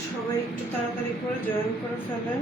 সবাই একটু তাড়াতাড়ি করে জয়েন করে ফেলেন।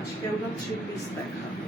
আজকে আমরা 3 পিস দেখাবো।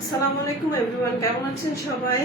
আসসালামু আলাইকুম এভরিওয়ান, কেমন আছেন সবাই?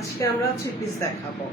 আজকে আমরা 3 পিস দেখাবো।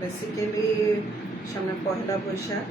বেসিক্যালি সামনে পহেলা বৈশাখ,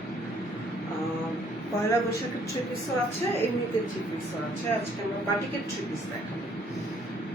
পহেলা বৈশাখের 3 পিসও আছে, এমনিতে 3 পিসও আছে। আজকে আমরা বাটিকের 3 পিস দেখাবো।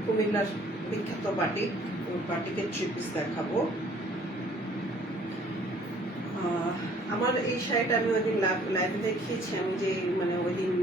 কুমিল্লার বিখ্যাত বাটিক, ওই বাটিকের 3 পিস দেখাবো। আমার এই শাড়িটা আমি ওই দিন লাইভে দেখিয়েছি। আমি যে মানে ওই দিন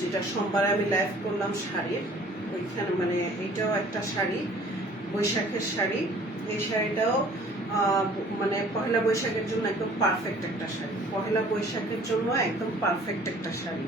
যেটা সোমবারে আমি লাইভ করলাম শাড়ির, ওইখানে মানে এটাও একটা শাড়ি, বৈশাখের শাড়ি। এই শাড়িটাও মানে পহেলা বৈশাখের জন্য একদম পারফেক্ট একটা শাড়ি। পহেলা বৈশাখের জন্য একদম পারফেক্ট একটা শাড়ি,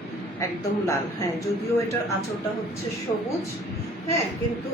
একদম লাল। হ্যাঁ, যদিও এটার আঁচলটা হচ্ছে সবুজ, হ্যাঁ, কিন্তু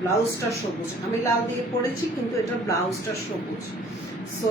ব্লাউজটা সবুজ। আমি লাল দিয়ে পরেছি, কিন্তু এটার ব্লাউজটা সবুজ। সো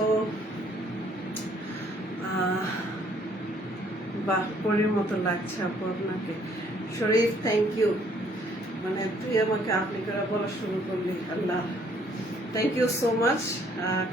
বাহ, পরীর মতো লাগছে আপু আপনাকে। শরীফ, থ্যাংক ইউ। মানে তুই আমাকে আপনি করে বলা শুরু করলি। আল্লাহ, থ্যাংক ইউ সো মাচ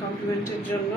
কমপ্লিমেন্টের জন্য।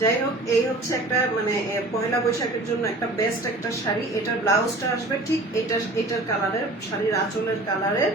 যাই হোক, এই হচ্ছে একটা মানে পয়লা বৈশাখের জন্য একটা বেস্ট একটা শাড়ি। এটার ব্লাউজটা আসবে ঠিক এটার কালারের, শাড়ির আঁচলের কালারের,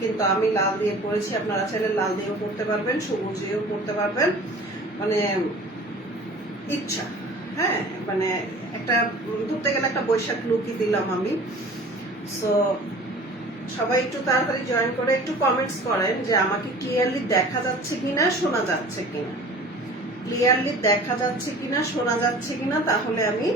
কিন্তু আমি লাল দিয়ে পরেছি। আপনারা চাইলে লাল দিয়েও পরতে পারবেন, সবুজ দিয়েও পরতে পারবেন, মানে ইচ্ছা। হ্যাঁ, মানে একটা ধরতে গেলে একটা বৈশাখ লুকই দিলাম আমি। সো সবাই একটু তাড়াতাড়ি জয়েন করে একটু কমেন্টস করেন যে আমাকে ক্লিয়ারলি দেখা যাচ্ছে কিনা, শোনা যাচ্ছে কিনা। ক্লিয়ারলি দেখা যাচ্ছে কিনা, শোনা যাচ্ছে কিনা, তাহলে আমি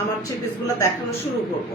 আমার 3 পিসগুলো দেখানো শুরু করব।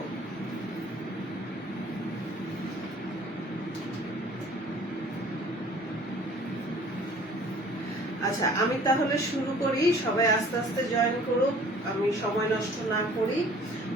আচ্ছা, আমি তাহলে শুরু করি। সবাই আস্তে আস্তে জয়েন করুক, আমি সময় নষ্ট না করি,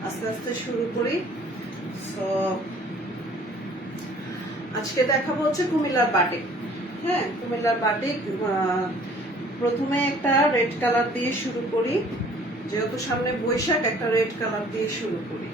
আস্তে আস্তে শুরু করি। সো আজকে দেখাবো হচ্ছে কুমিল্লার বাটিক। হ্যাঁ, কুমিল্লার বাটিক। প্রথমে একটা রেড কালার দিয়ে শুরু করি, যেহেতু সামনে বৈশাখ, একটা রেড কালার দিয়ে শুরু করি।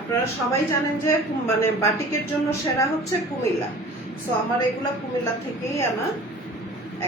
আপনারা সবাই জানেন যে মানে বাটিকের জন্য সেরা হচ্ছে কুমিল্লা। সো আমার এগুলা কুমিল্লা থেকেই আনা,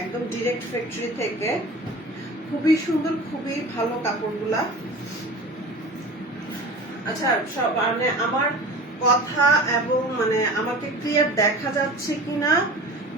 একদম ডিরেক্ট ফ্যাক্টরি থেকে। খুবই সুন্দর, খুবই ভালো কাপড়গুলা। আচ্ছা, মানে আমার কথা এবং মানে আমাকে ক্লিয়ার দেখা যাচ্ছে কিনা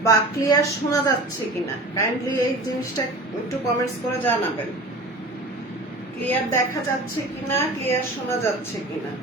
বা ক্লিয়ার শোনা যাচ্ছে কিনা, কাইন্ডলি এই জিনিসটা একটু কমেন্টস করে জানাবেন। ক্লিয়ার দেখা যাচ্ছে কিনা, ক্লিয়ার শোনা যাচ্ছে কিনা।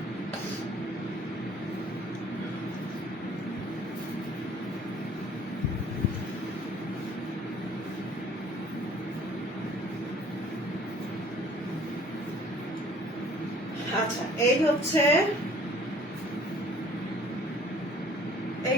আচ্ছা, এই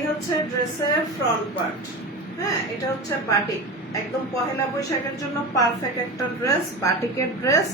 হচ্ছে ড্রেসের ফ্রন্ট পার্ট। হ্যাঁ, এটা হচ্ছে বাটিক, একদম পহেলা বৈশাখের জন্য পারফেক্ট একটা ড্রেস। বাটিকের ড্রেস,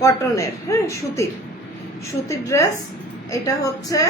কটনের, হ্যাঁ, সুতির ড্রেস। এটা হচ্ছে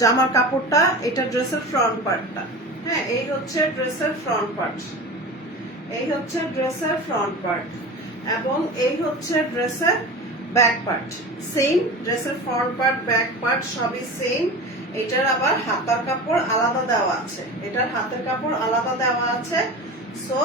জামার কাপড়টা, এটা ড্রেসের ফ্রন্ট পার্টটা। হ্যাঁ, এই হচ্ছে ড্রেসের ফ্রন্ট পার্ট, এই হচ্ছে ড্রেসের ফ্রন্ট পার্ট, এবং এই হচ্ছে ড্রেসের ব্যাক পার্ট। সেম ড্রেসের ফ্রন্ট পার্ট, ব্যাক পার্ট সবই সেম। এটার আবার হাতার কাপড় আলাদা দেওয়া আছে, এটার হাতের কাপড় আলাদা দেওয়া আছে। সো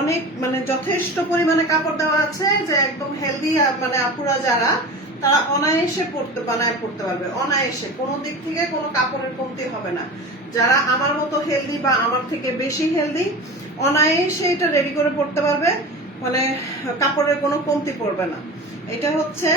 অনেক মানে যথেষ্ট পরিমাণে কাপড় দেওয়া আছে, যে একদম হেলদি মানে আপুরা যারা, তারা অনায়াসে বানায় পড়তে পারবে, অনায়াসে, কোনো দিক থেকে কোনো কাপড়ের কমতি হবে না। যারা আমার মতো হেলদি বা আমার থেকে বেশি হেলদি, অনায়াসে এটা রেডি করে পড়তে পারবে, মানে কাপড়ের কোনো কমতি পড়বে না। এটা হচ্ছে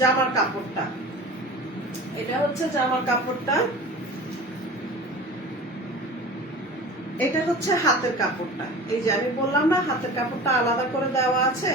জামার কাপড়টা, এটা হচ্ছে জামার কাপড়টা, এটা হচ্ছে হাতের কাপড়টা। এই যে আমি বললাম না হাতের কাপড়টা আলাদা করে দেওয়া আছে,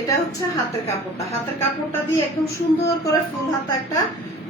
এটা হচ্ছে হাতের কাপড়টা। হাতের কাপড়টা দিয়ে একদম সুন্দর করে ফুল হাতা একটা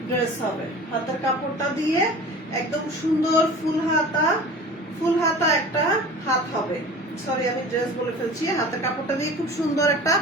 ড্রেস হবে। হাতের কাপড়টা দিয়ে একদম সুন্দর ফুল হাতা একটা হাত হবে। সরি, আমি ড্রেস বলে ফেলছি। হাতের কাপড়টা দিয়ে খুব সুন্দর একটা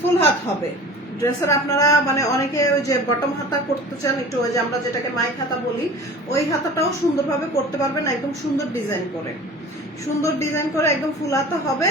ফুল হাত হবে ড্রেসের। আপনারা মানে অনেকে ওই যে বটম হাতা করতে চান একটু, ওই যে আমরা যেটাকে মাইক হাতা বলি, ওই হাতাটাও সুন্দরভাবে করতে পারবেন, একদম সুন্দর ডিজাইন করে একদম ফুল হাতা হবে।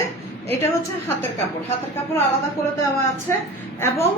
এটা হচ্ছে হাতের কাপড়, হাতের কাপড় আলাদা করে দেওয়া আছে। এবং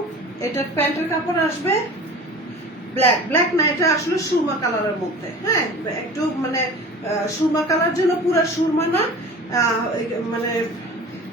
এটার প্যান্টের কাপড় আসবে ব্ল্যাক না, এটা আসলে সুরমা কালারের মধ্যে। হ্যাঁ, একটু মানে সুরমা কালার জন্য পুরো সুরমা না, মানে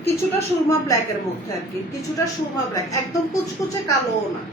কিছুটা সুরমা ব্ল্যাক এর মধ্যে আর কি, কিছুটা সুরমা ব্ল্যাক, একদম কুচকুচে কালো না।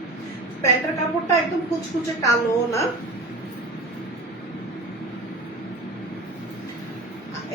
প্যান্টের কাপড়টা একদম কুচকুচে কালো না।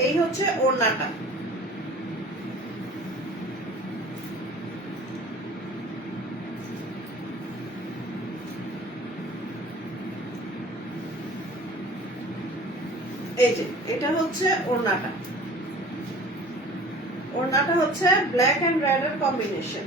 এই হচ্ছে ওড়নাটা। এই যে এটা হচ্ছে ওড়নাটা। ওড়নাটা হচ্ছে ব্ল্যাক এন্ড রেড এর কম্বিনেশন।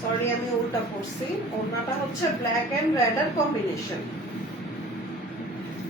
সরি, আমি উল্টা পড়ছি। ওড়নাটা হচ্ছে ব্ল্যাক এন্ড রেড এর কম্বিনেশন।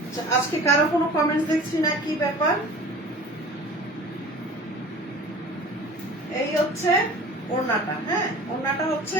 আচ্ছা, আজকে কারো কোনো কমেন্টস দেখছি না, কি ব্যাপার? এই হচ্ছে ওড়নাটা। হ্যাঁ, ওড়নাটা হচ্ছে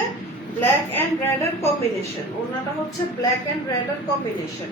ব্ল্যাক এন্ড রেড এর কম্বিনেশন। ওড়নাটা হচ্ছে ব্ল্যাক এন্ড রেড এর কম্বিনেশন।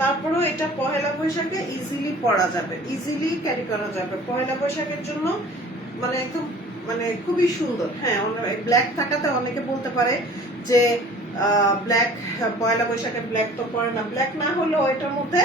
তারপরেও এটা পহেলা বৈশাখে ইজিলি পরা যাবে, ইজিলি ক্যারি করা যাবে। পহেলা বৈশাখের জন্য মানে একদম মানে খুবই সুন্দর। হ্যাঁ, ব্ল্যাক থাকাতে অনেকে বলতে পারে যে ব্ল্যাক পয়লা বৈশাখে ব্ল্যাক তো পরে না। ব্ল্যাক না হলেও এটার মধ্যে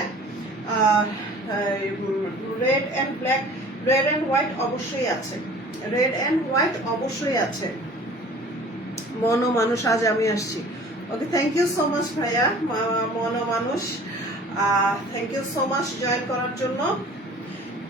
red and black, red and white অবশ্যই আছে, রেড এন্ড হোয়াইট অবশ্যই আছে। মনো মানুষ, আজ আমি আসছি। Okay, thank you so much ভাইয়া মনো মানুষ, thank you so much join করার জন্য,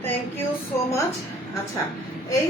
থ্যাংক ইউ সো মাচ। আচ্ছা, এই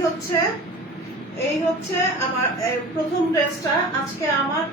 হচ্ছে আমার প্রথম ড্রেসটা। আজকে আমার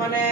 মানে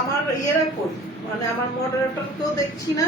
আমার ইয়েরা কই, মানে আমার মডারেটরকেও দেখছি না,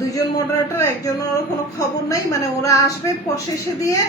দুইজন মডারেটর, একজনের কোনো খবর নাই। মানে ওরা আসবে শেষে দিয়ে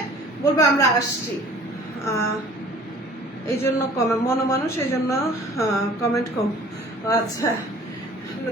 বলবে আমরা আসছি, এই জন্য মনো মানুষ, এই জন্য কমেন্ট কম। আচ্ছা,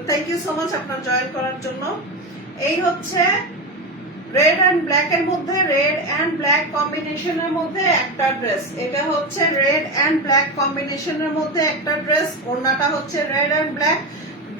থ্যাংক ইউ সো মাচ আপনার জয়েন করার জন্য। এই হচ্ছে রেড এন্ড ব্ল্যাক এর মধ্যে, রেড এন্ড ব্ল্যাক কম্বিনেশনের মধ্যে একটা ড্রেস। এটা হচ্ছে রেড এন্ড ব্ল্যাক কম্বিনেশনের মধ্যে একটা ড্রেস। ওড়নাটা হচ্ছে রেড এন্ড ব্ল্যাক,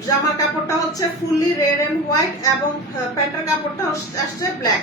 জামার কাপড়টা হচ্ছে ফুললি রেড এন্ড হোয়াইট, এবং প্যান্টের কাপড়টা আসছে ব্ল্যাক।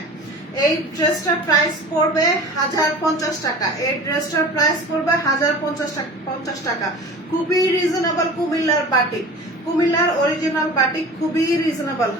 এই ড্রেসটার প্রাইস পড়বে 1050 টাকা। এই ড্রেসটার প্রাইস পড়বে 1050 টাকা। খুবই রিজনেবল। কুমিল্লার বাটিক, কুমিল্লার অরিজিনাল বাটিক, খুবই রিজনেবল।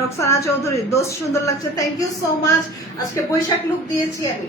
রোকসানা চৌধুরী, দোস্ত সুন্দর লাগছে, থ্যাংক ইউ সো মাচ। আজকে বৈশাখ লুক দিয়েছি আমি,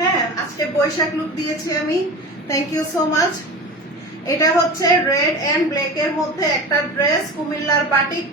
হ্যাঁ আজকে বৈশাখ লুক দিয়েছি আমি, থ্যাংক ইউ সো মাচ। এটা হচ্ছে রেড এন্ড ব্ল্যাক এর মধ্যে একটা ড্রেস, কুমিল্লার বাটিক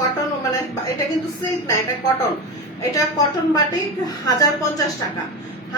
কটন, মানে এটা কিন্তু সিল্ক না, এটা কটন। এটা কটন বাটিক, 1050 টাকা,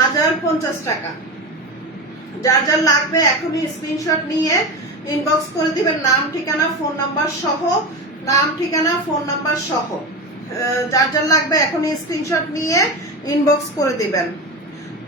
1050 টাকা। যার যার লাগবে এখনই স্ক্রিনশট নিয়ে ইনবক্স করে দিবেন, নাম ঠিকানা ফোন নাম্বার সহ, নাম ঠিকানা ফোন নাম্বার সহ। যার যার লাগবে এখনই স্ক্রিনশট নিয়ে ইনবক্স করে দিবেন।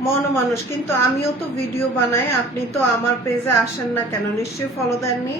মনো মানুষ, কিন্তু আমিও তো ভিডিও বানাই, আপনি তো আমার পেজে আসেন না কেন? নিশ্চয়ই ফলো দেননি।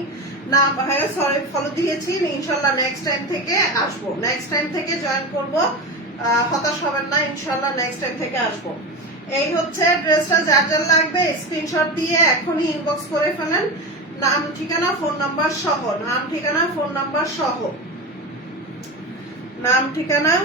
না ভাইয়া, সরি, ফলো দিয়েছি, ইনশাল্লাহ নেক্সট টাইম থেকে আসবো, নেক্সট টাইম থেকে জয়েন করবো, হতাশ হবেন না, ইনশাল্লাহ নেক্সট টাইম থেকে আসবো। এই হচ্ছে ড্রেসটা, যার যার লাগবে স্ক্রিনশট দিয়ে এখনই ইনবক্স করে ফেলেন, নাম ঠিকানা ফোন নাম্বার সহ, নাম ঠিকানা ফোন নাম্বার সহ, নাম ঠিকানা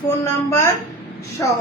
ফোন নাম্বার সহ।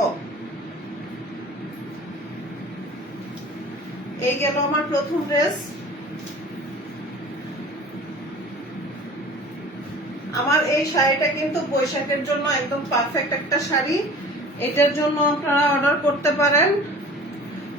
এই গেল আমার প্রথম ড্রেস। আমার এই শাড়িটা কিন্তু বৈশাখের জন্য একদম পারফেক্ট একটা শাড়ি। এটার জন্য আপনারা অর্ডার করতে পারেন,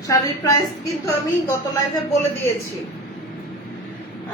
শাড়ির প্রাইস কিন্তু আমি গত লাইভে বলে দিয়েছি।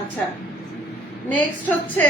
আচ্ছা, নেক্সট হচ্ছে,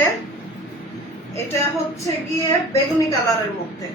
এটা হচ্ছে গিয়ে বেগুনি কালারের মধ্যে।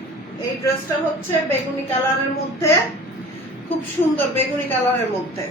এই ড্রেসটা হচ্ছে বেগুনি কালারের মধ্যে, খুব সুন্দর বেগুনি কালারের মধ্যে।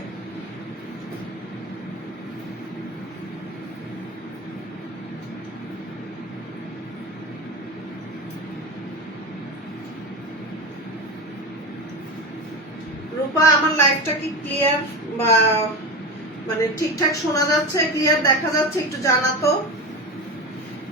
রূপা, আমার লাইভটা কি ক্লিয়ার বা মানে ঠিকঠাক শোনা যাচ্ছে, ক্লিয়ার দেখা যাচ্ছে? একটু জানাতো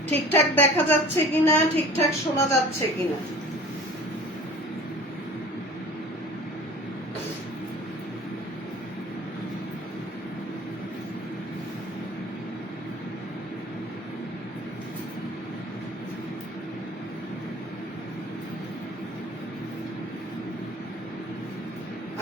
ঠিকঠাক দেখা যাচ্ছে কিনা, ঠিকঠাক শোনা যাচ্ছে কিনা।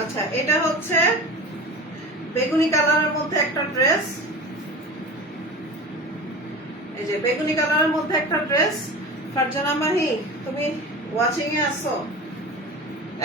আচ্ছা, এটা হচ্ছে বেগুনি কালারের মধ্যে একটা ড্রেস। এই যে বেগুনি কালারের মধ্যে একটা ড্রেস। ফারজানা মাহি, তুমি ওয়াচিং এ আছো?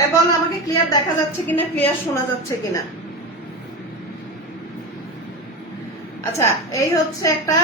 এবং আমাকে ক্লিয়ার দেখা যাচ্ছে কিনা, ক্লিয়ার শোনা যাচ্ছে কিনা। আচ্ছা, এই হচ্ছে একটা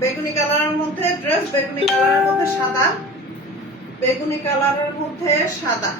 বেগুনি কালারের মধ্যে ড্রেস, বেগুনি কালারের মধ্যে সাদা, বেগুনি কালারের মধ্যে সাদা,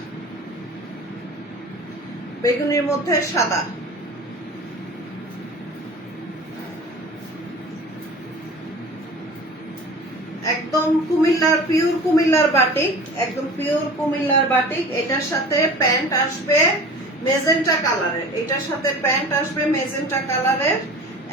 বেগুনির মধ্যে সাদা। একদম কুমিল্লার, পিওর কুমিল্লার বাটিক, একদম পিওর কুমিল্লার বাটিক। এটার সাথে প্যান্ট আসবে মেজেন্টা কালারের, এটার সাথে প্যান্ট আসবে মেজেন্টা কালারের,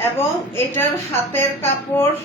এবং এটার হাতের কাপড়,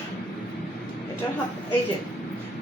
এটার হাত, এই যে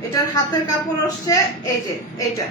এটার হাতের কাপড় আসছে এই যে এইটা,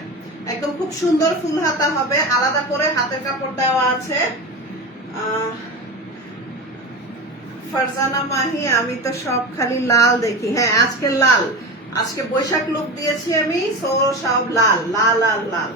একদম খুব সুন্দর ফুল হাতা হবে, আলাদা করে হাতের কাপড় দেওয়া আছে। ফারজানা মাহি, আমি তো সব খালি লাল দেখি। হ্যাঁ, আজকে লাল, আজকে বৈশাখ লুক দিয়েছি আমি, সো সব লাল লাল লাল লাল।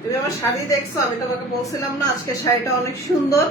তুমি আমার শাড়ি দেখছো, আমি তোমাকে বলছিলাম না আজকে শাড়িটা অনেক সুন্দর।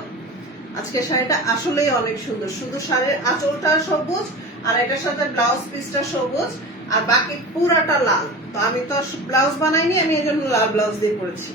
আজকে শাড়িটা আসলেই অনেক সুন্দর, শুধু শাড়ির আঁচলটা সবুজ আর এটার সাথে ব্লাউজ পিসটা সবুজ আর বাকি পুরাটা লাল। তো আমি তো ব্লাউজ বানাইনি, আমি এই জন্য লাল ব্লাউজ দিয়ে করেছি।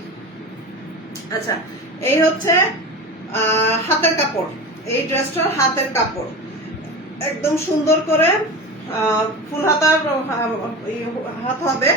আচ্ছা, এই হচ্ছে হাতের কাপড়, এই ড্রেসটার হাতের কাপড় একদম সুন্দর করে ফুল হাতার হাত হবে।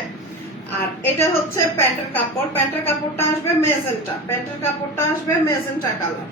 আর এটা হচ্ছে প্যান্টের কাপড়, প্যান্টের কাপড়টা আসবে মেজেন্টা, প্যান্টের কাপড়টা আসবে মেজেন্টা কালার,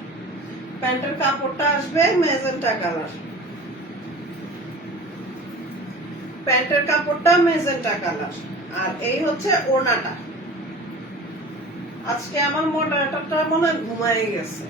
প্যান্টের কাপড়টা আসবে মেজেন্টা কালার, প্যান্টের কাপড়টা মেজেন্টা কালার। আর এই হচ্ছে ওড়নাটা। আজকে আমার মডারেটরটা মনে হয় ঘুমায় গেছে।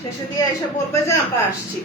শেষে দিয়ে এসে বলবে যে আমরা আসছি।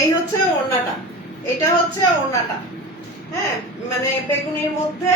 এই হচ্ছে ওড়নাটা, এটা হচ্ছে ওড়নাটা। হ্যাঁ, মানে বেগুনির মধ্যে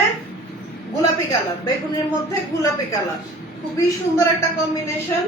গোলাপি কালার, বেগুনির মধ্যে গোলাপি কালার, খুবই সুন্দর একটা কম্বিনেশন,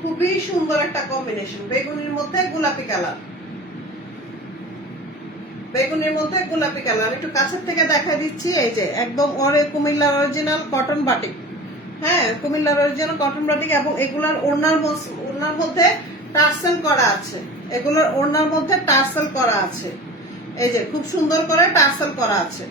খুবই সুন্দর একটা কম্বিনেশন। বেগুনির মধ্যে গোলাপি কালার, বেগুনির মধ্যে গোলাপি কালার। একটু কাছের থেকে দেখা দিচ্ছি, এই যে একদম কুমিল্লার অরিজিনাল কটন বাটিক। হ্যাঁ, কুমিল্লার অরিজিনাল কটন বাটিক, এবং এগুলার ওড়নার মধ্যে টার্সেল করা আছে, এগুলোর ওড়নার মধ্যে টার্সেল করা আছে। এই যে খুব সুন্দর করে টার্সেল করা আছে,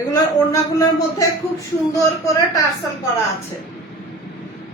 এগুলোর ওড়নাগুলোর মধ্যে খুব সুন্দর করে টার্সেল করা আছে,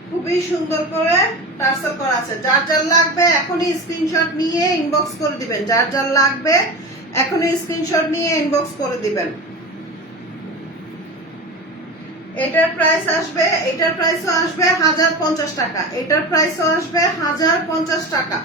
খুবই সুন্দর করে টার্সেল করা আছে। যার যার লাগবে এখনই স্ক্রিনশট নিয়ে ইনবক্স করে দিবেন, যার যার লাগবে এখনই স্ক্রিনশট নিয়ে ইনবক্স করে দিবেন। এটার প্রাইস আসবে, এটার প্রাইসও আসবে 1050 টাকা, এটার প্রাইসও আসবে 1050 টাকা,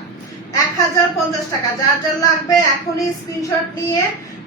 1050 টাকা। যার যার লাগবে এখনই স্ক্রিনশট নিয়ে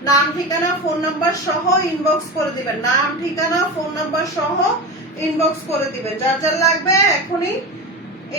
নাম ঠিকানা ফোন নাম্বার সহ ইনবক্স করে দিবেন, নাম ঠিকানা ফোন নাম্বার সহ ইনবক্স করে দিবেন। যার যার লাগবে এখনই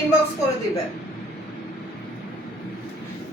ইনবক্স করে দিবেন।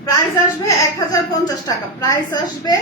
প্রাইস আসবে 1050 টাকা, প্রাইস আসবে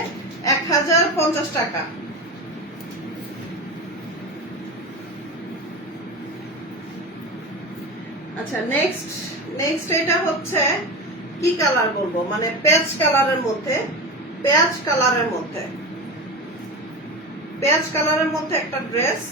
1050 টাকা। আচ্ছা, নেক্সট এটা হচ্ছে কি কালার বলবো, মানে পেঁয়াজ কালারের মধ্যে, পেঁয়াজ কালারের মধ্যে, পেঁয়াজ কালারের মধ্যে একটা ড্রেস।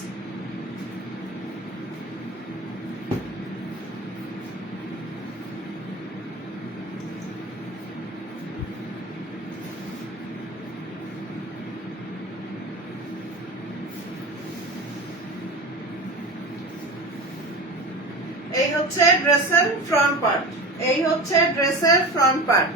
ড্রেসের ফ্রন্ট পার্ট, এই হচ্ছে ড্রেসের ফ্রন্ট পার্ট।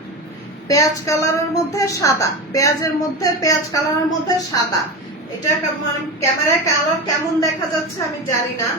পেঁয়াজ কালারের মধ্যে সাদা, পেঁয়াজের মধ্যে পেঁয়াজ কালারের মধ্যে সাদা। এটা ক্যামেরায় কালার কেমন দেখা যাচ্ছে আমি জানি না,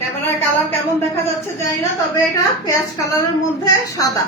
ক্যামেরায় কালার কেমন দেখা যাচ্ছে জানি না, তবে এটা পেঁয়াজ কালারের মধ্যে সাদা।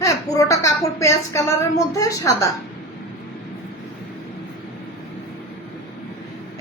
হ্যাঁ, পুরোটা কাপড় পেঁয়াজ কালারের মধ্যে সাদা।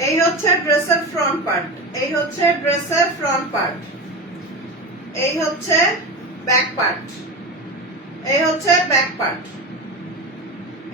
এই হচ্ছে ড্রেসের ফ্রন্ট পার্ট, এই হচ্ছে ড্রেসের ফ্রন্ট পার্ট, এই হচ্ছে ব্যাক পার্ট, এই হচ্ছে ব্যাক পার্ট।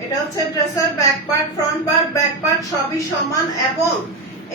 এটা হচ্ছে ড্রেসের back part. Front part back part সবই সমান এবং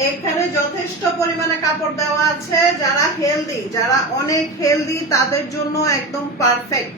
এখানে যথেষ্ট পরিমাণে কাপড় দেওয়া আছে। যারা হেলদি, যারা অনেক হেলদি তাদের জন্য একদম পারফেক্ট,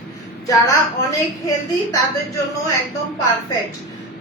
যারা অনেক হেলদি তাদের জন্য একদম পারফেক্ট।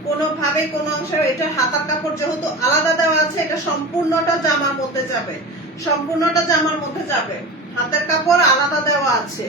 কোনোভাবে কোনো অংশে, এটা হাতার কাপড় যেহেতু আলাদা দেওয়া আছে, এটা সম্পূর্ণটা জামার মধ্যে যাবে, সম্পূর্ণটা জামার মধ্যে যাবে। হাতের কাপড় আলাদা দেওয়া আছে,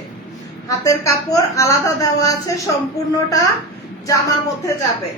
হাতের কাপড় আলাদা দেওয়া আছে, সম্পূর্ণটা জামার মধ্যে যাবে।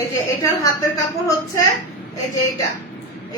এই যে এটার হাতের কাপড় হচ্ছে এই যে এটা,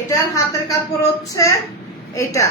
এটার হাতের কাপড় হচ্ছে এটা,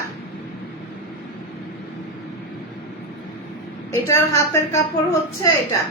এটার হাতের কাপড় হচ্ছে এটা।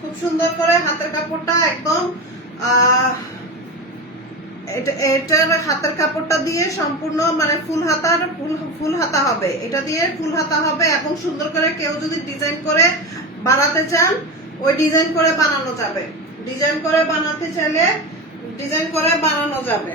খুব সুন্দর করে হাতের কাপড়টা একদম এটার হাতের কাপড়টা দিয়ে সম্পূর্ণ মানে ফুল হাতা হবে, এটা দিয়ে ফুল হাতা হবে এবং সুন্দর করে কেউ যদি ডিজাইন করে বানাতে চান ওই ডিজাইন করে বানানো যাবে, ডিজাইন করে বানাতে চাইলে ডিজাইন করে বানানো যাবে।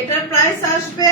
এটার প্রাইস আসবে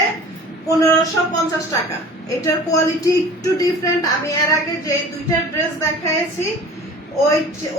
1550 টাকা। এটার কোয়ালিটি একটু ডিফারেন্ট। আমি এর আগে যে দুইটা ড্রেস দেখাইছি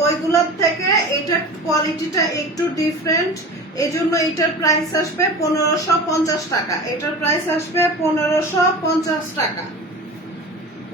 ওইগুলোর থেকে এটার কোয়ালিটিটা একটু ডিফারেন্ট, এজন্য এটার প্রাইস আসবে 1550 টাকা। এটার প্রাইস আসবে 1550 টাকা।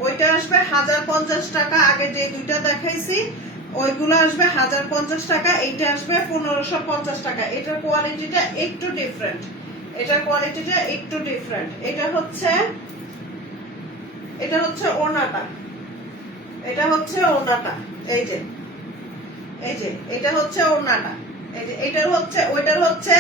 ওইটা আসবে 1050 টাকা। আগে যে দুইটা দেখাইছি ওইগুলো আসবে 1050 টাকা, এইটা আসবে 1550 টাকা। এটার কোয়ালিটিটা একটু ডিফারেন্ট, এটার কোয়ালিটিটা একটু ডিফারেন্ট। এটা হচ্ছে ওড়নাটা, এটা হচ্ছে ওড়নাটা, এই যে এটা হচ্ছে ওড়নাটা, এই যে এটার হচ্ছে ওইটার হচ্ছে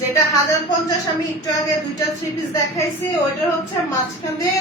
যেটা 1050 আমি একটু আগে দুইটা থ্রি পিস দেখাইছি, ওইটার হচ্ছে মাঝখান দিয়ে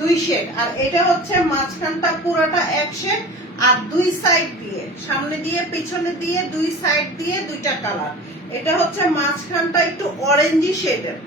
দুই শেড, আর এটা হচ্ছে মাঝখানটা পুরোটা এক শেড, আর দুই সাইড দিয়ে সামনে দিয়ে পিছনে দিয়ে দুই সাইড দিয়ে দুইটা কালার। এটা হচ্ছে মাঝখানটা একটু অরেঞ্জি শেডের,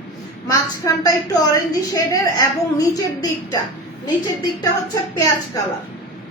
মাঝখানটা একটু অরেঞ্জি শেডের এবং নিচের দিকটা হচ্ছে পেঁয়াজ কালার।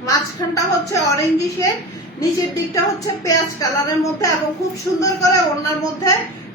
মাঝখানটা হচ্ছে অরেঞ্জি শেড, নিচের দিকটা হচ্ছে পেঁয়াজ কালারের মধ্যে এবং খুব সুন্দর করে ওড়নার মধ্যে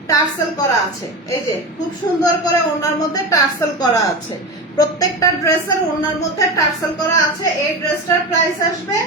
টার্সেল করা আছে। এই যে খুব সুন্দর করে ওড়নার মধ্যে টার্সেল করা আছে, প্রত্যেকটা ড্রেসের ওড়নার মধ্যে টার্সেল করা আছে। এই ড্রেসটার প্রাইস আসবে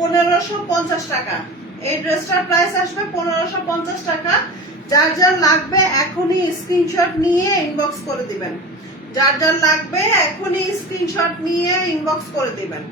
1550 টাকা। এই ড্রেসটার প্রাইস আসবে 1550 টাকা। যার যার লাগবে এখনই স্ক্রিনশট নিয়ে ইনবক্স করে দিবেন, যার যার লাগবে এখনই স্ক্রিনশট নিয়ে ইনবক্স করে দিবেন,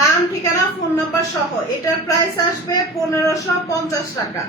নাম ঠিকানা ফোন নাম্বার সহ। এটার প্রাইস আসবে 1550 টাকা।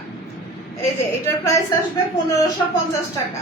এই যে এটার প্রাইস আসবে 1550 টাকা।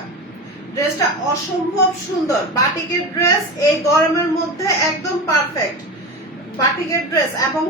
ড্রেসটা অসম্ভব সুন্দর, বাটিকের ড্রেস এই গরমের মধ্যে একদম পারফেক্ট। বাটিকের ড্রেস এবং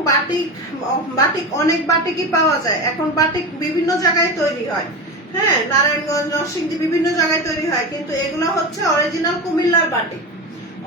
বাটিক অনেক বাটিকই পাওয়া যায় এখন, বাটিক বিভিন্ন জায়গায় তৈরি হয়, হ্যাঁ, নারায়ণগঞ্জ, নরসিংদী বিভিন্ন জায়গায় তৈরি হয়, কিন্তু এগুলো হচ্ছে অরিজিনাল কুমিল্লার বাটিক,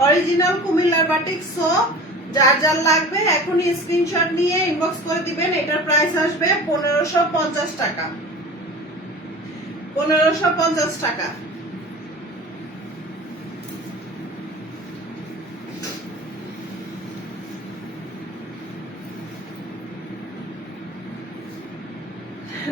অরিজিনাল কুমিল্লার বাটিক। সো যার যার লাগবে এখনই স্ক্রিনশট নিয়ে ইনবক্স করে দিবেন। এটার প্রাইস আসবে 1550 টাকা, 1550 টাকা।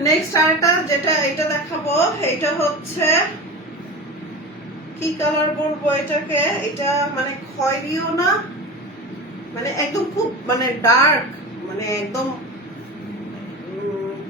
নেক্সট আরেকটা যেটা এটা দেখাবো, এটা হচ্ছে কি কালার বলবো এটাকে, এটা মানে খয়েরিও না, মানে একদম খুব মানে ডার্ক, মানে একদম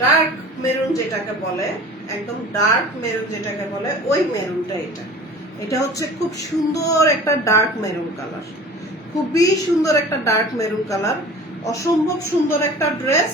ডার্ক মেরুন যেটাকে বলে, একদম ডার্ক মেরুন যেটাকে বলে ওই মেরুনটা। এটা হচ্ছে খুব সুন্দর একটা ডার্ক মেরুন কালার, খুবই সুন্দর একটা ডার্ক মেরুন কালার। অসম্ভব সুন্দর একটা ড্রেস,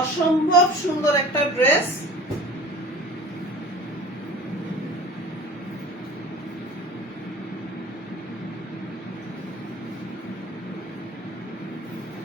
অসম্ভব সুন্দর একটা ড্রেস।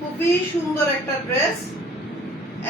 খুবই সুন্দর একটা ড্রেস,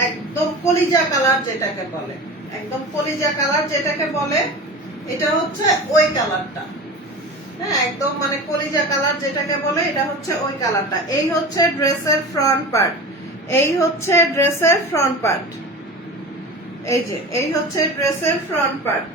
একদম কলিজা কালার যেটাকে বলে, একদম কলিজা কালার যেটাকে বলে, এটা হচ্ছে ওই কালারটা। হ্যাঁ, একদম মানে কলিজা কালার যেটাকে বলে, এটা হচ্ছে ওই কালারটা। এই হচ্ছে ড্রেসের ফ্রন্ট পার্ট, এই হচ্ছে ড্রেসের ফ্রন্ট পার্ট, এই যে এই হচ্ছে ড্রেসের ফ্রন্ট পার্ট,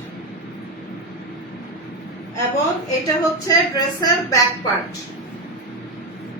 এবং এটা হচ্ছে ড্রেসের ব্যাক পার্ট।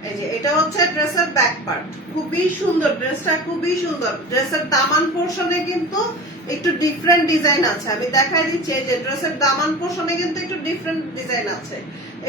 এই যে এটা হচ্ছে ড্রেসের ব্যাক পার্ট। খুবই সুন্দর ড্রেসটা, খুবই সুন্দর। ড্রেসের দামান পোর্শনে কিন্তু একটু ডিফারেন্ট ডিজাইন আছে, আমি দেখাই দিচ্ছি। এই যে ড্রেসের দামান পোর্শনে কিন্তু একটু ডিফারেন্ট ডিজাইন আছে।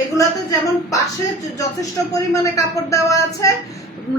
এগুলাতে যেমন পাশে যথেষ্ট পরিমাণে কাপড় দেওয়া আছে,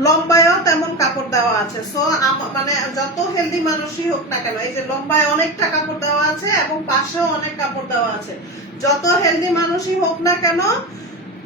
লম্বায়ও তেমন কাপড় দেওয়া আছে। সো মানে যত হেলদি মানুষই হোক না কেন, এই যে লম্বায় অনেকটা কাপড় দেওয়া আছে এবং পাশেও অনেক কাপড় দেওয়া আছে। যত হেলদি মানুষই হোক না কেন,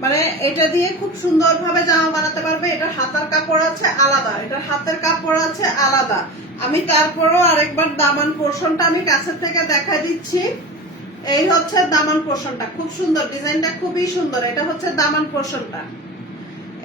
মানে এটা দিয়ে খুব সুন্দর ভাবে জামা বানাতে পারবে। এটার হাতার কাপড় আছে আলাদা, এটার হাতের কাপড় আছে আলাদা। আমি তারপরও আরেকবার দামান পোর্শনটা আমি কাছের থেকে দেখা দিচ্ছি। এই হচ্ছে দামান পোর্শনটা, খুব সুন্দর, ডিজাইনটা খুবই সুন্দর। এটা হচ্ছে দামান পোর্শনটা,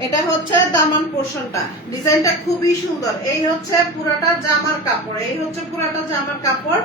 এটা হচ্ছে দামান পোর্শনটা, ডিজাইনটা খুবই সুন্দর। এই হচ্ছে পুরাটা জামার কাপড়, এই হচ্ছে পুরাটা জামার কাপড়।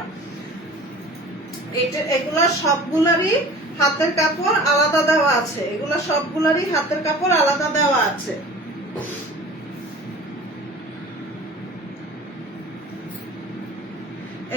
এগুলা সবগুলারই হাতের কাপড় আলাদা দেওয়া আছে, এগুলা সবগুলারই হাতের কাপড় আলাদা দেওয়া আছে।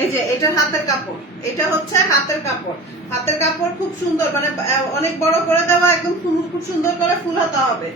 এই যে এটা হাতের কাপড়, এটা হচ্ছে হাতের কাপড়। হাতের কাপড় খুব সুন্দর, মানে অনেক বড় করে দেওয়া, একদম খুব সুন্দর করে ফুল হাতা হবে,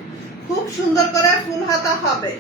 খুব সুন্দর করে ফুল হাতা হবে,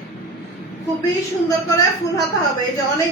খুবই সুন্দর করে ফুল হাতা হবে। এই যে অনেক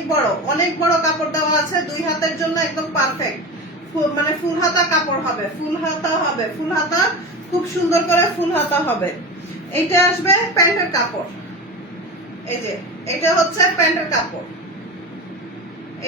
বড় কাপড় দেওয়া আছে, 2 হাতের জন্য একদম পারফেক্ট। মানে ফুল হাতা কাপড় হবে, ফুল হাতা হবে, ফুল হাতা খুব সুন্দর করে ফুল হাতা হবে। এইটা আসবে প্যান্টের কাপড়। এই যে এটা হচ্ছে প্যান্টের কাপড়,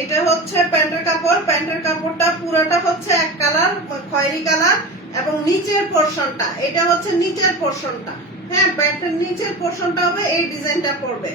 এটা হচ্ছে প্যান্টের কাপড়। প্যান্টের কাপড়টা পুরোটা হচ্ছে এক কালার, খয়েরি কালার, এবং নিচের পোর্শনটা, এটা হচ্ছে নিচের পোর্শনটা। হ্যাঁ, প্যান্টের নিচের পোর্শনটা হবে এই ডিজাইনটা পড়বে।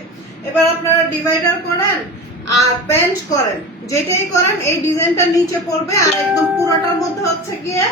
এবার আপনারা ডিভাইডার করেন আর প্যান্ট করেন, যেটাই করেন এই ডিজাইনটা নিচে পড়বে। আর একদম পুরোটার মধ্যে হচ্ছে গিয়ে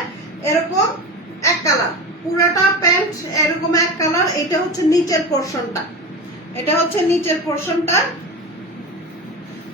এরকম এক কালার, পুরোটা প্যান্ট এরকম এক কালার। এটা হচ্ছে নিচের পোর্শনটা, এটা হচ্ছে নিচের পোর্শনটা,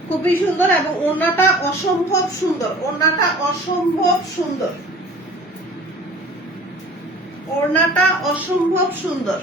খুবই সুন্দর। এবং ওড়নাটা অসম্ভব সুন্দর, ওড়নাটা অসম্ভব সুন্দর, ওড়নাটা অসম্ভব সুন্দর।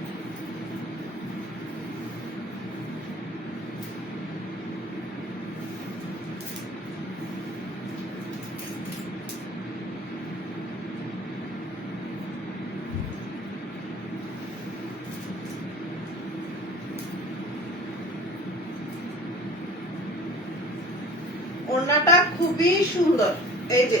ওড়নাটা খুবই সুন্দর। এই যে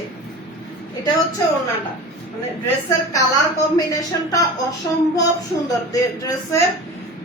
এটা হচ্ছে ওড়নাটা, মানে ড্রেসের কালার কম্বিনেশনটা অসম্ভব সুন্দর, ড্রেসের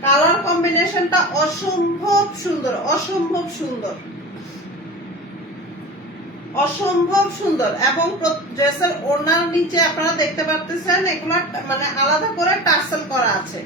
কালার কম্বিনেশনটা অসম্ভব সুন্দর, অসম্ভব সুন্দর, অসম্ভব সুন্দর। এবং ড্রেসের ওড়নার নিচে আপনারা দেখতে পাচ্ছেন এগুলা মানে আলাদা করে টার্সেল করা আছে,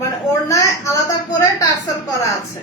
মানে ওড়নায় আলাদা করে টার্সেল করা আছে,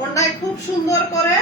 ওড়নায় খুব সুন্দর করে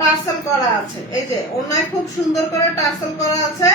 টার্সেল করা আছে। এই যে ওড়নায় খুব সুন্দর করে টার্সেল করা আছে,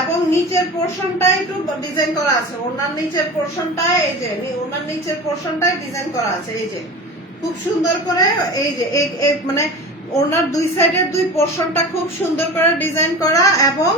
এবং নিচের পোর্শনটা একটু ডিজাইন করা আছে। ওড়নার নিচের পোর্শনটায়, এই যে ওড়নার নিচের পোর্শনটায় ডিজাইন করা আছে। এই যে খুব সুন্দর করে, এই যে মানে ওড়নার 2 সাইডের 2 পোর্শনটা খুব সুন্দর করে ডিজাইন করা, এবং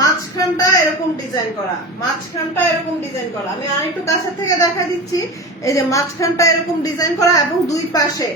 মাঝখানটা এরকম ডিজাইন করা, মাঝখানটা এরকম ডিজাইন করা। আমি আরেকটু কাছে থেকে দেখা দিচ্ছি। এই যে মাঝখানটা এরকম ডিজাইন করা, এবং 2 পাশে,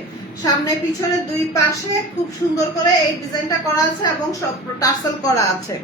সামনে পিছনে 2 পাশে খুব সুন্দর করে এই ডিজাইনটা করা আছে, এবং সব টার্সেল করা আছে।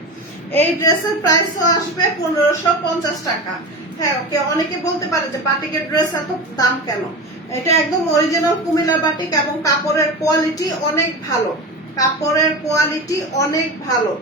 এই ড্রেসের প্রাইসও আসবে 1550 টাকা। হ্যাঁ, ওকে, অনেকে বলতে পারে যে বাটিকের ড্রেস এত দাম কেন। এটা একদম অরিজিনাল কুমিল্লার বাটিক, এবং কাপড়ের কোয়ালিটি অনেক ভালো, কাপড়ের কোয়ালিটি অনেক ভালো।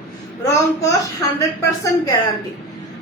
রং কস 100% গ্যারান্টি।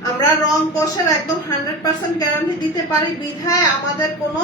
আমরা রং কসের একদম 100% গ্যারান্টি দিতে পারি বিধায় আমাদের কোনো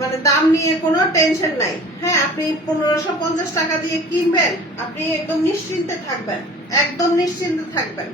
মানে দাম নিয়ে কোনো টেনশন নাই। হ্যাঁ, আপনি 1550 টাকা দিয়ে কিনবেন, আপনি একদম নিশ্চিন্তে থাকবেন, একদম নিশ্চিন্তে থাকবেন।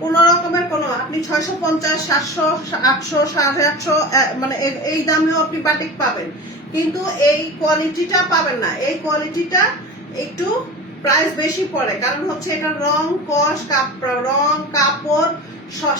কোন রকমের কোনো, আপনি 650, 700, 800, 850 মানে এই দামেও আপনি বাটিক পাবেন, কিন্তু এই কোয়ালিটিটা পাবেন না। এই কোয়ালিটিটা একটু প্রাইস বেশি পড়ে, কারণ হচ্ছে এটা রং কস, রং, কাপড়,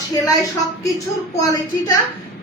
সেলাই সবকিছুর কোয়ালিটিটা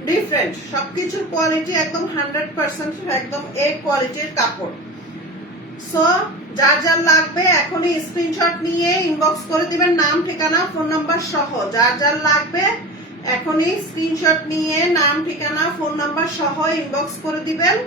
ডিফারেন্ট, সবকিছুর কোয়ালিটি একদম 100% একদম এ কোয়ালিটির কাপড়। সো যার যার লাগবে এখনই স্ক্রিনশট নিয়ে ইনবক্স করে দিবেন, নাম ঠিকানা ফোন নাম্বার সহ। যার যার লাগবে এখনই স্ক্রিনশট নিয়ে নাম ঠিকানা ফোন নাম্বার সহ ইনবক্স করে দিবেন।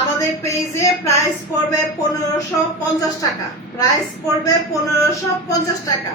আমাদের পেজে প্রাইস পড়বে 1550 টাকা, প্রাইস পড়বে 1550 টাকা।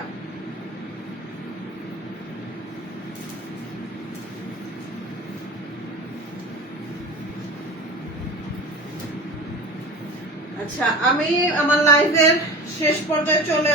আচ্ছা, আমি আমার লাইভের শেষ পর্যায়ে চলে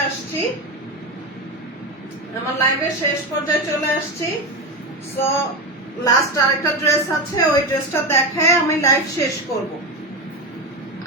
আসছি, সো লাস্ট আরেকটা ড্রেস আছে, ওই ড্রেসটা দেখায় আমি লাইভ শেষ করব।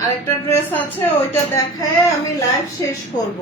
আরেকটা ড্রেস আছে, ওইটা দেখায় আমি লাইভ শেষ করব।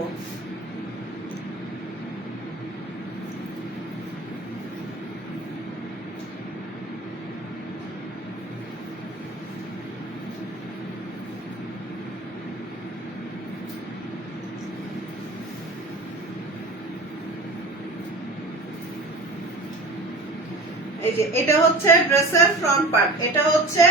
এই যে এটা হচ্ছে ড্রেসের ফ্রন্ট পার্ট, এটা হচ্ছে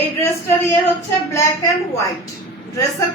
এই ড্রেসটার ইয়ে হচ্ছে ব্ল্যাক এন্ড হোয়াইট। ড্রেসের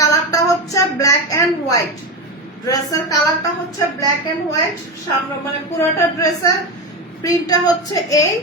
কালারটা হচ্ছে ব্ল্যাক এন্ড হোয়াইট, ড্রেসের কালারটা হচ্ছে ব্ল্যাক এন্ড হোয়াইট। সামনে মানে পুরোটা ড্রেসের প্রিন্টটা হচ্ছে এই,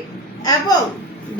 এবং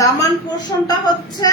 দামান পোর্শনটা হচ্ছে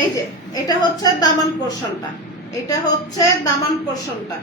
এই যে, এটা হচ্ছে দামান পোর্শনটা, এটা হচ্ছে দামান পোর্শনটা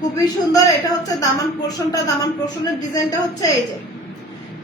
খুবই সুন্দর। এটা হচ্ছে দামান পোর্শনটা, দামান পোর্শনের ডিজাইনটা হচ্ছে এই যে,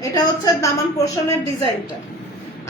এটা হচ্ছে দামান পোর্শনের ডিজাইনটা।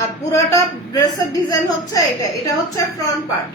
আর পুরোটা ড্রেসের ডিজাইন হচ্ছে এটা, এটা হচ্ছে ফ্রন্ট পার্ট,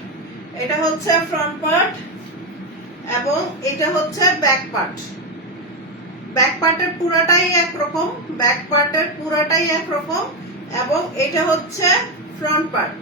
এটা হচ্ছে ফ্রন্ট পার্ট, এবং এটা হচ্ছে ব্যাক পার্ট। ব্যাক পার্টের পুরাটাই একরকম, ব্যাক পার্টের পুরাটাই একরকম, এবং এটা হচ্ছে ফ্রন্ট পার্ট।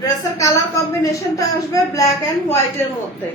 ড্রেসের কালার কম্বিনেশনটা আসবে ব্ল্যাক এন্ড হোয়াইট এর মধ্যে।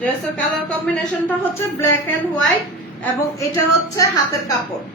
ড্রেসের কালার কম্বিনেশনটা হচ্ছে ব্ল্যাক এন্ড হোয়াইট, এবং এটা হচ্ছে হাতের কাপড়,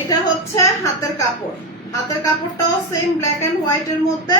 এটা হচ্ছে হাতের কাপড়। হাতের কাপড়টাও সেম ব্ল্যাক এন্ড হোয়াইট এর মধ্যে,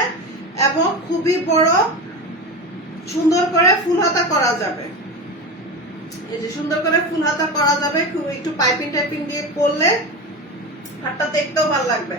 এবং খুবই বড় সুন্দর করে ফুল হাতা করা যাবে। এই যে সুন্দর করে ফুল হাতা করা যাবে, একটু পাইপিং টাইপিং দিয়ে করলে হাতটা দেখতেও ভালো লাগবে।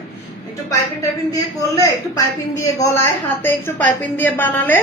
একটু পাইপিং টাইপিং দিয়ে করলে, একটু পাইপিং দিয়ে গলায় হাতে একটু পাইপিং দিয়ে বানালে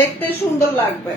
দেখতে সুন্দর লাগবে।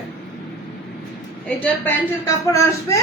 এটার প্যান্টের কাপড় আসবে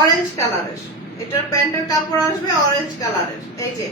অরেঞ্জ কালারের, এটার প্যান্টের কাপড় আসবে অরেঞ্জ কালারের। এই যে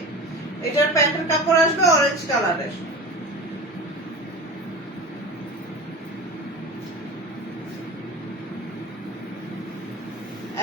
এটার প্যান্টের কাপড় আসবে অরেঞ্জ কালারের।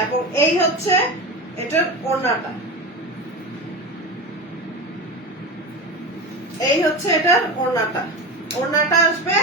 এবং এই হচ্ছে এটার ওড়নাটা, এই হচ্ছে এটার ওড়নাটা। ওড়নাটা আসবে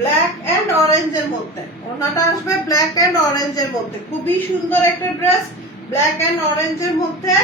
ব্ল্যাক এন্ড অরেঞ্জের মধ্যে, ওড়নাটা আসবে ব্ল্যাক এন্ড অরেঞ্জের মধ্যে। খুবই সুন্দর একটা ড্রেস, ব্ল্যাক এন্ড অরেঞ্জের মধ্যে,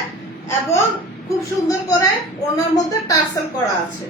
এবং খুব সুন্দর করে ওড়নার মধ্যে টার্সেল করা আছে,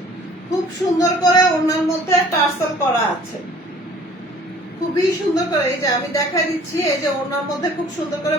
খুব সুন্দর করে ওড়নার মধ্যে টার্সেল করা আছে, খুবই সুন্দর করে। এই যে আমি দেখাই দিচ্ছি, এই যে ওড়নার মধ্যে খুব সুন্দর করে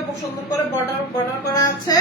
বর্ডার করা আছে।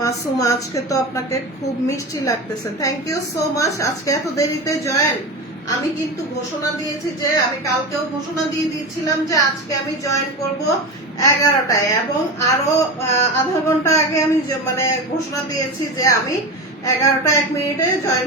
মাসুমা, আজকে তো আপনাকে খুব মিষ্টি লাগতেছে, থ্যাংক ইউ সো মাচ। আজকে এত দেরিতে জয়েন, আমি কিন্তু ঘোষণা দিয়েছি যে, আমি কালকেও ঘোষণা দিয়ে দিয়েছিলাম যে আজকে আমি জয়েন করব 11টায়, এবং আরো আধা ঘন্টা আগে আমি মানে ঘোষণা দিয়েছি যে আমি 11টা 1 মিনিটে জয়েন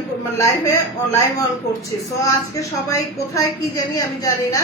লাইভ অন করছি। সো আজকে সবাই কোথায় কি জানি আমি জানি না,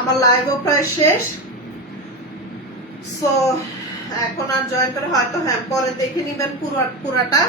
আমার লাইভও প্রায় শেষ। সো এখন আর জয়েন করে হয়তো হ্যাঁ পরে দেখে নিবেন পুরাটা।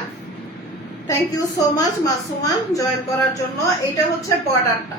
Thank you so much Masuma join করার জন্য। এটা হচ্ছে বর্ডারটা,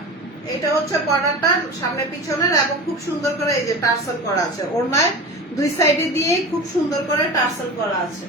এটা হচ্ছে বর্ডারটা সামনে পিছনের, এবং খুব সুন্দর করে এই যে টার্সেল করা আছে ওড়নায় দুই সাইডে দিয়ে, খুব সুন্দর করে টার্সেল করা আছে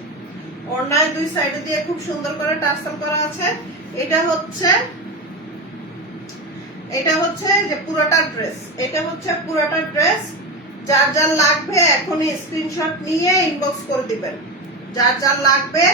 ওড়নায় দুই সাইডে দিয়ে, খুব সুন্দর করে টার্সেল করা আছে। এটা হচ্ছে যে পুরোটা ড্রেস, এটা হচ্ছে পুরোটা ড্রেস। যার যার লাগবে এখনই স্ক্রিনশট নিয়ে ইনবক্স করে দিবেন, যার যার লাগবে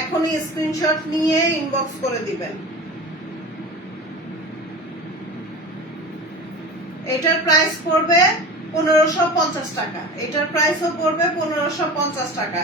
এখনই স্ক্রিনশট নিয়ে ইনবক্স করে দিবেন। এটার প্রাইস পড়বে 1550 টাকা, এটার প্রাইসও পড়বে 1550 টাকা।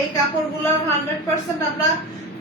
এই কাপড়গুলোর 100% আমরা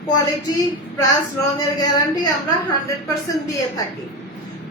কোয়ালিটি প্লাস রঙের গ্যারান্টি আমরা 100% দিয়ে থাকি,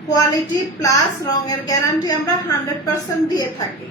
কোয়ালিটি প্লাস রঙের গ্যারান্টি আমরা 100% দিয়ে থাকি।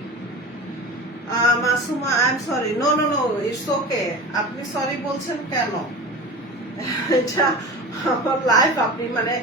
Masuma I am sorry, no no no, it's okay. আপনি সরি বলছেন কেন? এটা আমার লাইফ। আপনি মানে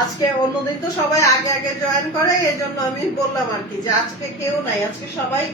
আজকে, অন্যদিন তো সবাই আগে আগে জয়েন করে, এই জন্য আমি বললাম আর কি যে আজকে কেউ নাই, আজকে সবাই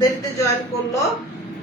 দেরিতে জয়েন করলো।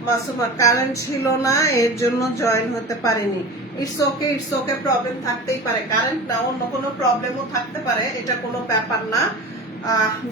মাসুমা কারেন্ট ছিল না, এর জন্য জয়েন হতে পারেনি। It's okay, it's okay, problem থাকতেই পারে, কারেন্ট না অন্য কোনো প্রবলেমও থাকতে পারে, এটা কোনো ব্যাপার না।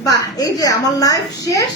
বাহ, এই যে আমার লাইফ শেষ,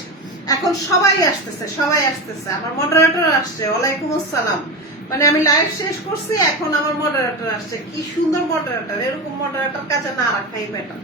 এখন সবাই আসতেছে, সবাই আসতেছে। আমার মডারেটর আসছে, ওয়ালাইকুম আসসালাম। মানে আমি লাইভ শেষ করছি, এখন আমার মডারেটর আসছে। কি সুন্দর মডারেটর, এরকম মডারেটর কাছে না রাখাই বেটার,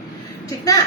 ঠিক না?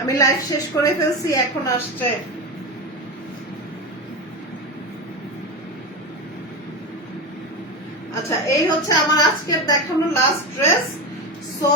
আমি লাইভ শেষ করে ফেলছি, এখন আসছে। আচ্ছা, এই হচ্ছে আমার আজকের দেখানো লাস্ট ড্রেস। সো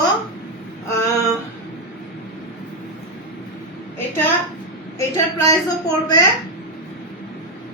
এটার প্রাইসও পড়বে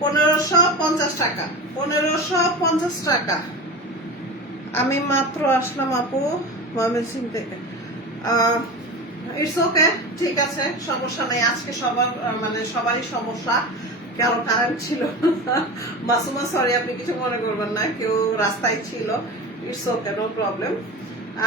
1550 টাকা। 1550 টাকা। আমি মাত্র আসলাম আপু ময়মনসিং থেকে। ইটস ওকে, ঠিক আছে, সমস্যা নেই। আজকে সবার মানে সবারই সমস্যা, কারো কারেন্ট ছিল। মাসুমা সরি, আপনি কিছু মনে করবেন না, কেউ রাস্তায় ছিল। It's okay, no problem.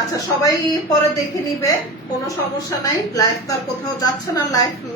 আচ্ছা, সবাই পরে দেখে নিবে, কোনো সমস্যা নাই। লাইফ তো আর কোথাও যাচ্ছে না,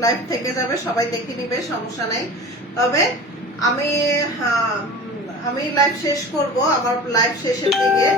লাইফ থেকে যাবে, সবাই দেখে নিবে, সমস্যা নাই। তবে আমি লাইভ শেষ করব, আমার লাইভ শেষের দিকে।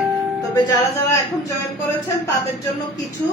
তবে যারা যারা এখন জয়েন করেছেন তাদের জন্য কিছু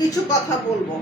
কিছু কথা বলবো।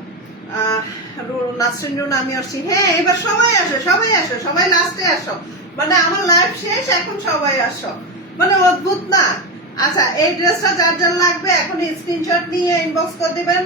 নাসরিন রুনা, আমি আসছি। হ্যাঁ, এবার সবাই আসো, সবাই আসো, সবাই লাস্টে আসো। মানে আমার লাইভ শেষ, এখন সবাই আসো, মানে অদ্ভুত না? আচ্ছা, এই ড্রেসটা যার যার লাগবে এখন স্ক্রিনশট নিয়ে ইনবক্স করে দিবেন।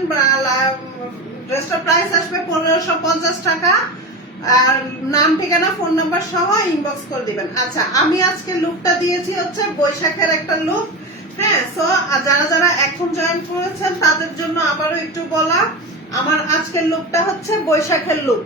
ড্রেসটার প্রাইস আসবে 1550 টাকা। আর নাম, ঠিকানা, ফোন নাম্বার সহ ইনবক্স করে দিবেন। আচ্ছা, আমি আজকে লুকটা দিয়েছি হচ্ছে বৈশাখের একটা লুক। হ্যাঁ, সো যারা যারা এখন জয়েন করেছেন তাদের জন্য আবারও একটু বলা, আমার আজকের লুকটা হচ্ছে বৈশাখের লুক।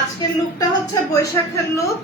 আজকের লুকটা হচ্ছে বৈশাখের লুক।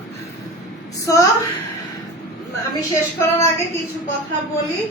সো আমি শেষ করার আগে কিছু কথা বলি।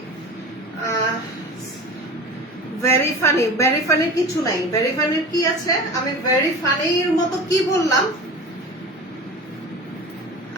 ভেরি ফানি, ভেরি ফানির কিছু নাই। ভেরি ফানির কি আছে? আমি ভেরি ফানির মতো কি বললাম?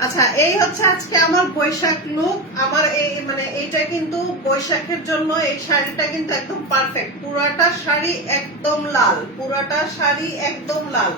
আচ্ছা, এই হচ্ছে আজকে আমার বৈশাখ লুক। আমার এই মানে এইটা কিন্তু বৈশাখের জন্য, এই শাড়িটা কিন্তু একদম পারফেক্ট। পুরাটা শাড়ি একদম লাল, পুরাটা শাড়ি একদম লাল।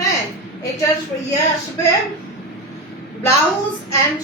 হ্যাঁ, এটার ইয়ে আসবে ব্লাউজ এন্ড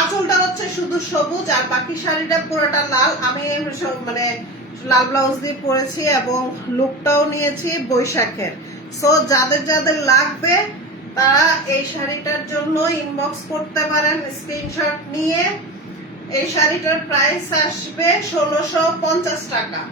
আঁচলটা হচ্ছে শুধু সবুজ, আর বাকি শাড়িটা পুরোটা লাল। আমি মানে লাল ব্লাউজ দিয়ে পরেছি এবং লুকটাও নিয়েছি বৈশাখের। সো যাদের যাদের লাগবে তারা এই শাড়িটার জন্য ইনবক্স করতে পারেন স্ক্রিনশট নিয়ে। এই শাড়িটার প্রাইস আসবে 1650 টাকা।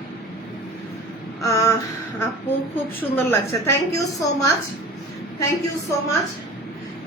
আপু খুব সুন্দর লাগছে, thank you so much, thank you so much.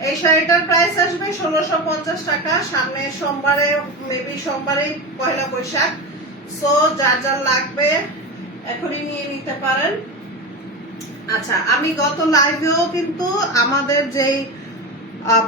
এই শাড়িটার প্রাইস আসবে 1650 টাকা। সামনে সোমবারে, মেবি সোমবারে পয়লা বৈশাখ। সো যার যার লাগবে এখনই নিয়ে নিতে পারেন। আচ্ছা, আমি গত লাইভেও কিন্তু আমাদের যেই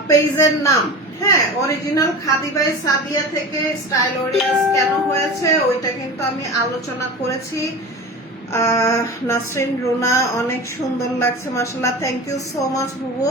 পেজের নাম, হ্যাঁ, অরিজিনাল খাদি বাই সাদিয়া থেকে স্টাইলোরিয়াস কেন হয়েছে ওইটা কিন্তু আমি আলোচনা করেছি। নাসরিন রুনা, অনেক সুন্দর লাগছে মাশাআল্লাহ, থ্যাংক ইউ সো মাচ বুবু,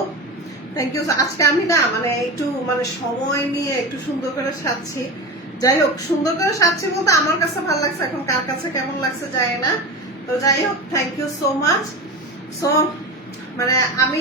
থ্যাংক ইউ। আজকে আমি না মানে একটু মানে সময় নিয়ে একটু সুন্দর করে সাজছি। যাই হোক, সুন্দর করে সাজছি বলতে আমার কাছে ভালো লাগছে, এখন কার কাছে কেমন লাগছে জানি না। তো যাই হোক, thank you so much. So মানে আমি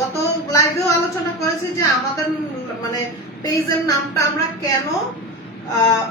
গত লাইভেও আলোচনা করেছি যে আমাদের মানে পেজের নামটা আমরা কেন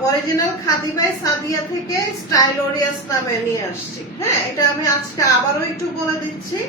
অরিজিনাল খাদি বাই সাদিয়া থেকে স্টাইলোরিয়াস নামে নিয়ে আসছি। হ্যাঁ, এটা আমি আজকে আবারও একটু বলে দিচ্ছি।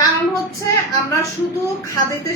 কারণ হচ্ছে আমরা শুধু খাদিতে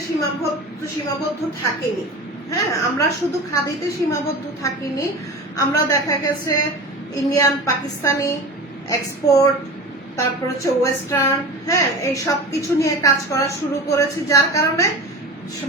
সীমাবদ্ধ থাকিনি। হ্যাঁ, আমরা শুধু খাদিতে সীমাবদ্ধ থাকিনি, আমরা দেখা গেছে ইন্ডিয়ান, পাকিস্তানি, এক্সপোর্ট, তারপর হচ্ছে ওয়েস্টার্ন, হ্যাঁ, এই সব কিছু নিয়ে কাজ করা শুরু করেছি। যার কারণে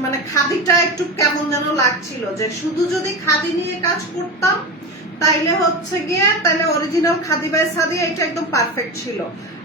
মানে খাদিটা একটু কেমন যেন লাগছিল, যে শুধু যদি খাদি নিয়ে কাজ করতাম তাইলে হচ্ছে গিয়ে তাইলে অরিজিনাল খাদি বাই সাদিয়া এটা একদম পারফেক্ট ছিল।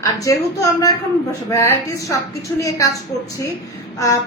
আর যেহেতু আমরা এখন ভ্যারাইটিস সবকিছু নিয়ে কাজ করছি,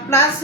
প্লাস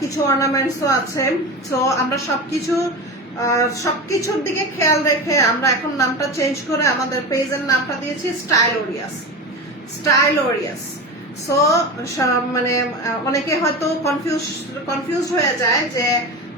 কিছু অর্নামেন্টসও আছে, তো আমরা সবকিছুর দিকে খেয়াল রেখে আমরা এখন নামটা চেঞ্জ করে আমাদের পেজের নামটা দিয়েছি স্টাইলোরিয়াস। স্টাইলোরিয়াস সো মানে অনেকে হয়তো কনফিউজ হয়ে যায় যে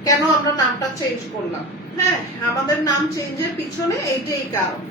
কেন আমরা নামটা চেঞ্জ করলাম। হ্যাঁ, আমাদের নাম চেঞ্জের পিছনে এইটাই কারণ।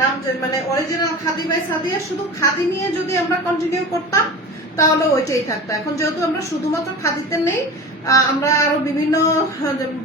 নাম মানে অরিজিনাল খাদি বাই সাদিয়া, শুধু খাদি নিয়ে যদি আমরা কন্টিনিউ করতাম তাহলে ওইটাই থাকতো। এখন যেহেতু আমরা শুধুমাত্র খাদিতে নেই, আমরা আরো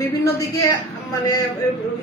বিভিন্ন দিকে মানে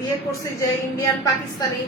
ইয়ে করছি, যে ইন্ডিয়ান, পাকিস্তানি,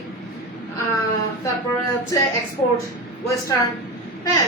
তারপরে হচ্ছে এক্সপোর্ট, ওয়েস্টার্ন, হ্যাঁ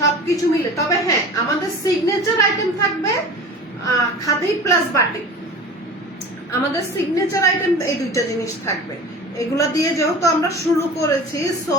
সবকিছু মিলে। তবে হ্যাঁ, আমাদের সিগনেচার আইটেম থাকবে খাদি প্লাস বাটিক। আমাদের সিগনেচার আইটেম এই দুইটা জিনিস থাকবে। এগুলা দিয়ে যেহেতু আমরা শুরু করেছি, সো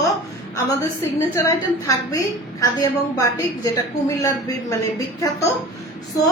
আমাদের সিগনেচার আইটেম থাকবেই খাদি এবং বাটিক, যেটা কুমিল্লার মানে বিখ্যাত। সো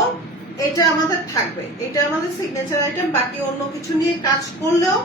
এটা আমাদের থাকবে, এটা আমাদের সিগনেচার আইটেম। বাকি অন্য কিছু নিয়ে কাজ করলেও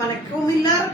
মানে কুমিল্লার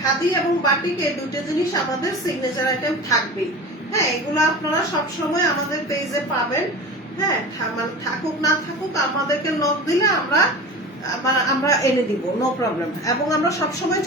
খাদি এবং বাটিক এই দুটো জিনিস আমাদের সিগনেচার আইটেম থাকবেই। হ্যাঁ, এগুলো আপনারা সবসময় আমাদের পেজে পাবেন। হ্যাঁ, মানে থাকুক না থাকুক, আমাদেরকে নক দিলে আমরা এনে দিব, নো প্রবলেম। এবং আমরা সবসময়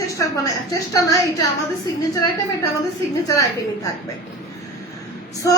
চেষ্টা না, এটা আমাদের সিগনেচার আইটেম, এটা আমাদের সিগনেচার আইটেমই থাকবে। সো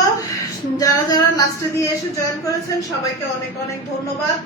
যারা লাস্টে দিয়ে এসে জয়েন করেছেন সবাইকে অনেক অনেক ধন্যবাদ।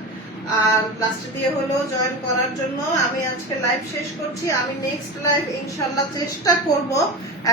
আর লাস্টে দিয়ে হলেও জয়েন করার জন্য আমি আজকে লাইভ শেষ করছি। আমি নেক্সট লাইভ ইনশাল্লাহ চেষ্টা করব,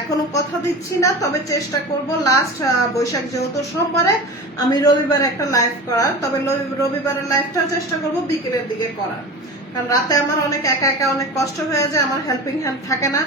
এখনো কথা দিচ্ছি না, তবে চেষ্টা করব লাস্ট বৈশাখ যেহেতু সোমবারে, আমি রবিবার একটা লাইভ করার। তবে রবিবারের লাইভটা চেষ্টা করব বিকেলের দিকে করার, কারণ রাতে আমার অনেক একা অনেক কষ্ট হয়ে যায়। আমার হেল্পিং হ্যান্ড থাকে না,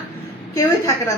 কেউই থাকে না,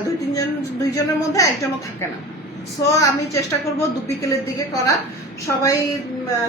দুইজনের মধ্যে একজনও থাকে না। সো আমি চেষ্টা করব বিকেলের দিকে করার।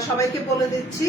সবাইকে বলে দিচ্ছি,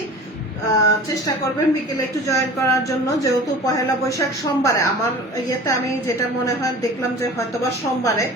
চেষ্টা করবেন বিকেলে একটু জয়েন করার জন্য। যেহেতু পহেলা বৈশাখ সোমবারে, আমার ইয়েতে আমি যেটা মনে হয় দেখলাম যে হয়তোবা সোমবারে,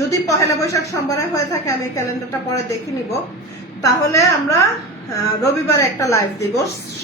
যদি পহেলা বৈশাখ সোমবারে হয়ে থাকে, আমি ক্যালেন্ডারটা পরে দেখে নিব, তাহলে আমরা রবিবারে একটা লাইভ দিব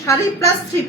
শাড়ি প্লাস থ্রি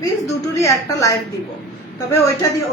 পিস দুটোরই একটা লাইভ দিব। তবে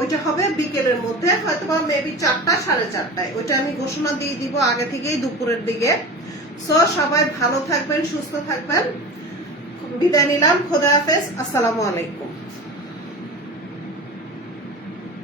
ওইটা হবে বিকেলের মধ্যে, হয়তোবা মেবি 4টা 4:30টায়। ওইটা আমি ঘোষণা দিয়ে দিব আগে থেকেই, দুপুরের দিকে। সো সবাই ভালো থাকবেন, সুস্থ থাকবেন। বিদায় নিলাম, খোদা হাফেজ, আসসালামু আলাইকুম।